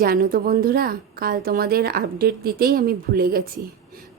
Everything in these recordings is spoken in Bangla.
জানো তো বন্ধুরা, কাল তোমাদের আপডেট দিতেই আমি ভুলে গেছি।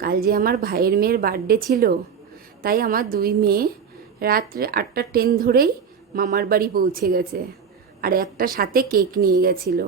কাল যে আমার ভাইয়ের মেয়ের বার্থডে ছিল, তাই আমার দুই মেয়ে রাত্রে 8টা ট্রেন ধরেই মামার বাড়ি পৌঁছে গেছে। আর একটা সাথে কেক নিয়ে গেছিলো।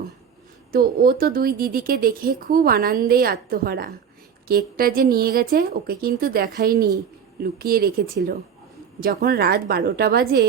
তো ও তো দুই দিদিকে দেখে খুব আনন্দেই আত্মহারা। কেকটা যে নিয়ে গেছে ওকে কিন্তু দেখায়নি, লুকিয়ে রেখেছিল। যখন রাত 12টা বাজে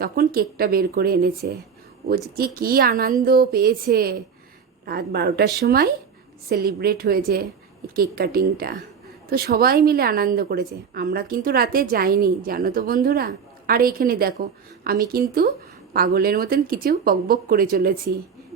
তখন কেকটা বের করে এনেছে। ও যে কী আনন্দ পেয়েছে! রাত 12টার সময় সেলিব্রেট হয়েছে এই কেক কাটিংটা। তো সবাই মিলে আনন্দ করেছে। আমরা কিন্তু রাতে যাইনি, জানো তো বন্ধুরা। আর এইখানে দেখো, আমি কিন্তু পাগলের মতন কিছু বকবক করে চলেছি।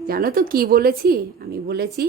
জানো তো কি বলেছি? আমি বলেছি,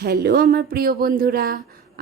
হ্যালো আমার প্রিয় বন্ধুরা,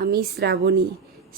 আমি শ্রাবণী।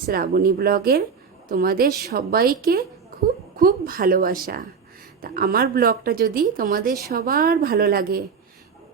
শ্রাবণী ব্লগের তোমাদের সবাইকে খুব খুব ভালোবাসা। তা আমার ব্লগটা যদি তোমাদের সবার ভালো লাগে,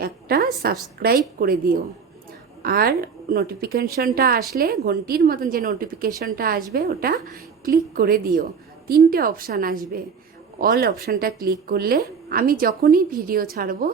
একটা সাবস্ক্রাইব করে দিও। আর নোটিফিকেশনটা আসলে, ঘন্টির মতন যে নোটিফিকেশনটা আসবে ওটা ক্লিক করে দিও। 3টে অপশান আসবে। অল অপশানটা ক্লিক করলে আমি যখনই ভিডিও ছাড়বো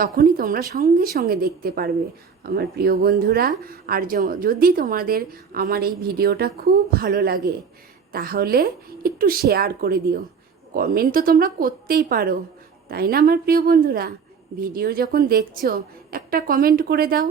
তখনই তোমরা সঙ্গে সঙ্গে দেখতে পারবে আমার প্রিয় বন্ধুরা। আর যদি তোমাদের আমার এই ভিডিওটা খুব ভালো লাগে তাহলে একটু শেয়ার করে দিও। কমেন্ট তো তোমরা করতেই পারো, তাই না আমার প্রিয় বন্ধুরা? ভিডিও যখন দেখছো একটা কমেন্ট করে দাও,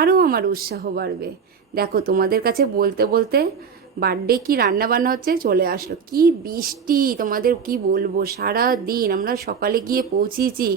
আরও আমার উৎসাহ বাড়বে। দেখো, তোমাদের কাছে বলতে বলতে বার্থডে কি রান্না বান্না হচ্ছে চলে আসলো। কি বৃষ্টি, তোমাদের কি বলবো। সারা দিন আমরা সকালে গিয়ে পৌঁছেছি,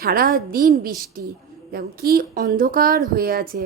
সারা দিন বৃষ্টি। দেখো কি অন্ধকার হয়ে আছে,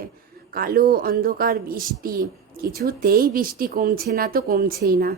কালো অন্ধকার বৃষ্টি। কিছুতেই বৃষ্টি কমছে না, তো কমছেই না।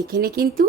এখানে কিন্তু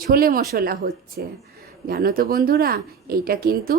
ছোলে মশলা হচ্ছে, জানো তো বন্ধুরা। এইটা কিন্তু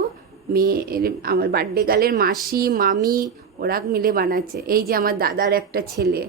মেয়ের, আমার বার্থডে গার্লের মাসি মামি ওরা মিলে বানাচ্ছে। এই যে আমার দাদার একটা ছেলে,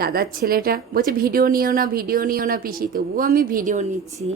দাদার ছেলেটা বলছে ভিডিও নিও না, ভিডিও নিও না পিসি, তবুও আমি ভিডিও নিচ্ছি।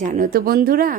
জানো তো বন্ধুরা,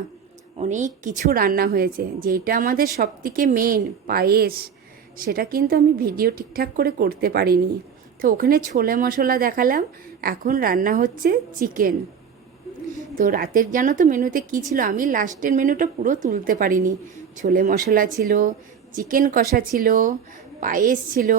অনেক কিছু রান্না হয়েছে। যেটা আমাদের সবথেকে মেন পায়েস, সেটা কিন্তু আমি ভিডিও ঠিকঠাক করে করতে পারিনি। তো ওখানে ছোলে মশলা দেখালাম, এখন রান্না হচ্ছে চিকেন। তো রাতের জানো তো মেনুতে কী ছিল? আমি লাস্টের মেনুটা পুরো তুলতে পারিনি। ছোলে মশলা ছিল, চিকেন কষা ছিল, পায়েস ছিল,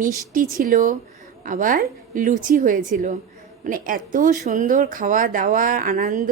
মিষ্টি ছিল, আবার লুচি হয়েছিল। মানে এত সুন্দর খাওয়া দাওয়া আনন্দ।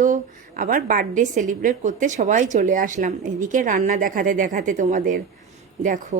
আবার বার্থডে সেলিব্রেট করতে সবাই চলে আসলাম এদিকে রান্না দেখাতে দেখাতে তোমাদের। দেখো,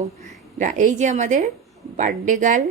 এই যে আমাদের বার্থডে গার্ল,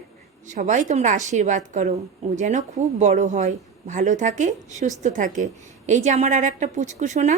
সবাই তোমরা আশীর্বাদ করো ও যেন খুব বড় হয়, ভালো থাকে, সুস্থ থাকে। এই যে আমার আর একটা পুচকু সোনা,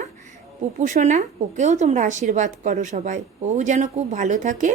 পুপু সোনা, ওকেও তোমরা আশীর্বাদ করো সবাই, ও যেন খুব ভালো থাকে,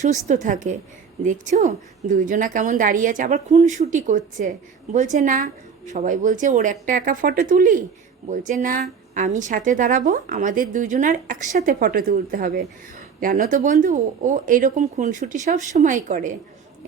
সুস্থ থাকে। দেখছো দুইজনা কেমন দাঁড়িয়ে আছে, আবার খুনসুটি করছে। বলছে না, সবাই বলছে ওর একটা একা ফটো তুলি, বলছে না আমি সাথে দাঁড়াবো, আমাদের দুইজনার একসাথে ফটো তুলতে হবে। জানো তো বন্ধু, ও এরকম খুনসুটি সব সময় করে।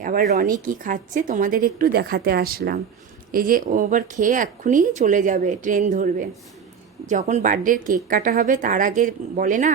আবার রনি কি খাচ্ছে তোমাদের একটু দেখাতে আসলাম। এই যে ও আবার খেয়ে এক্ষুনি চলে যাবে, ট্রেন ধরবে। যখন বার্থডের কেক কাটা হবে তার আগে বলে না,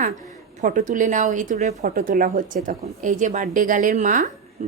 ফটো তুলে নাও, এই তুলে ফটো তোলা হচ্ছে তখন। এই যে বার্থডে গার্লের মা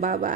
বাবা,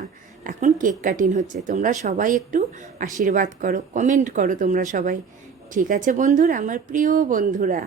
এখন কেক কাটিং হচ্ছে। তোমরা সবাই একটু আশীর্বাদ করো, কমেন্ট করো তোমরা সবাই। ঠিক আছে বন্ধুরা, আমার প্রিয় বন্ধুরা,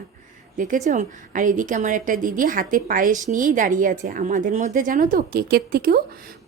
দেখেছো? আর এদিকে আমার একটা দিদি হাতে পায়েস নিয়েই দাঁড়িয়ে আছে। আমাদের মধ্যে জানো তো কেকের থেকেও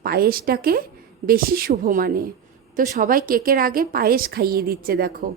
পায়েসটাকে বেশি শুভ মানে। তো সবাই কেকের আগে পায়েস খাইয়ে দিচ্ছে, দেখো।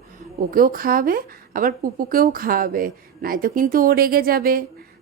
ওকেও খাওয়াবে, আবার পুপুকেও খাওয়াবে, নয়তো কিন্তু ও রেগে যাবে,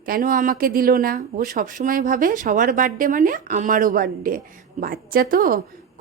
কেন আমাকে দিল না। ও সবসময় ভাবে সবার বার্থডে মানে আমারও বার্থডে। বাচ্চা তো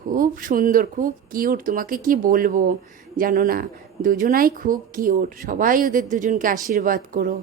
খুব সুন্দর, খুব কিউট, তোমাকে কি বলবো জানো না। দুজনাই খুব কিউট। সবাই ওদের দুজনকে আশীর্বাদ করো,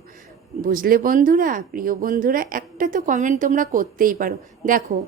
বুঝলে বন্ধুরা? প্রিয় বন্ধুরা, একটা তো কমেন্ট তোমরা করতেই পারো। দেখো,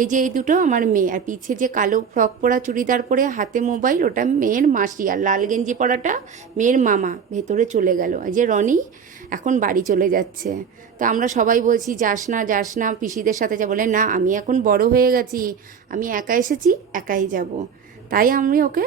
এই যে এই দুটো আমার মেয়ে, আর পিছে যে কালো ফ্রক পরা চুড়িদার পরে হাতে মোবাইল, ওটা মেয়ের মাসি, আর লাল গেঞ্জি পরাটা মেয়ের মামা ভেতরে চলে গেল। এই যে রনি এখন বাড়ি চলে যাচ্ছে। তো আমরা সবাই বলছি যাস না যাস না, পিসিদের সাথে যা। বলে না, আমি এখন বড় হয়ে গেছি, আমি একা এসেছি, একাই যাব। তাই আমি ওকে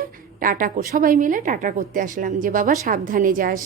সবাই মিলে টাটা করতে আসলাম, যে বাবা সাবধানে যাস।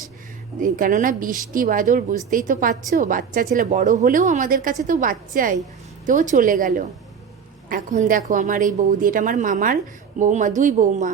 কেননা বৃষ্টি বাদল বুঝতেই তো পারছো, বাচ্চা ছেলে, বড় হলেও আমাদের কাছে তো বাচ্চাই। তো চলে গেল। এখন দেখো আমার এই বৌদি, এটা আমার মামার বৌমা, দুই বৌমা।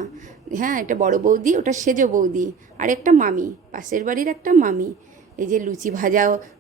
হ্যাঁ, এটা বড় বৌদি, ওটা সেজো বৌদি, আর একটা মামি, পাশের বাড়ির একটা মামি। এই যে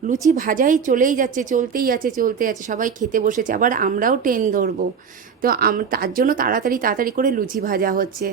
লুচি ভাজাই চলেই যাচ্ছে, চলতেই আছে, সবাই খেতে বসেছে, আবার আমরাও ট্রেন ধরবো। তো তার জন্য তাড়াতাড়ি করে লুচি ভাজা হচ্ছে,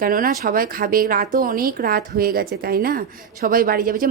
কেননা সবাই খাবে, রাতও অনেক রাত হয়ে গেছে, তাই না? সবাই বাড়ি যাবে। যে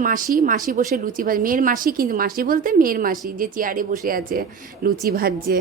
মাসি বসে লুচি ভাজ, মেয়ের মাসি, কিন্তু মাসি বলতে মেয়ের মাসি, যে চেয়ারে বসে আছে লুচি ভাজছে।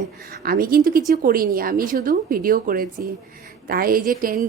আমি কিন্তু কিছু করিনি, আমি শুধু ভিডিও করেছি। তাই এই যে ট্রেন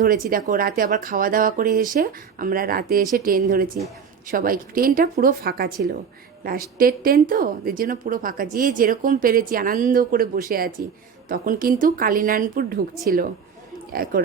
ধরেছি, দেখো রাতে আবার খাওয়া দাওয়া করে এসে আমরা রাতে এসে ট্রেন ধরেছি। সবাই, ট্রেনটা পুরো ফাঁকা ছিল, লাস্টের ট্রেন তো, এর জন্য পুরো ফাঁকা, যে যেরকম পেরেছি আনন্দ করে বসে আছি। তখন কিন্তু কালিনারায়ণপুর ঢুকছিল,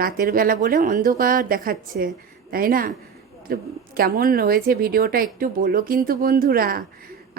রাতের বেলা বলে অন্ধকার দেখাচ্ছে, তাই না? তো কেমন হয়েছে ভিডিওটা একটু বলো কিন্তু বন্ধুরা।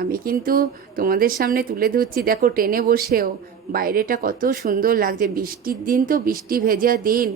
আমি কিন্তু তোমাদের সামনে তুলে ধরছি, দেখো ট্রেনে বসেও বাইরেটা কত সুন্দর লাগছে, বৃষ্টির দিন তো, বৃষ্টি ভেজা দিন,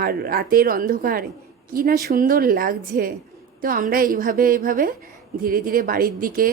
আর রাতের অন্ধকার, কি না সুন্দর লাগছে। তো আমরা এইভাবে ধীরে ধীরে বাড়ির দিকে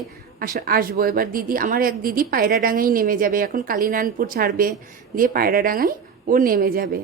আসবো। এবার আমার এক দিদি পায়রাডাঙ্গায় নেমে যাবে, এখন কালিনারায়ণপুর ছাড়বে, দিয়ে পায়রাডাঙ্গায় ও নেমে যাবে।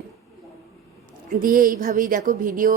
দিয়ে এইভাবেই দেখো ভিডিও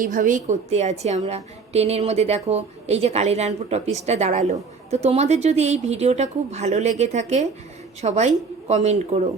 এইভাবেই করতে আছি আমরা ট্রেনের মধ্যে। দেখো এই যে কালিনারায়ণপুর টপিসটা দাঁড়ালো। তো তোমাদের যদি এই ভিডিওটা খুব ভালো লেগে থাকে, সবাই কমেন্ট করো।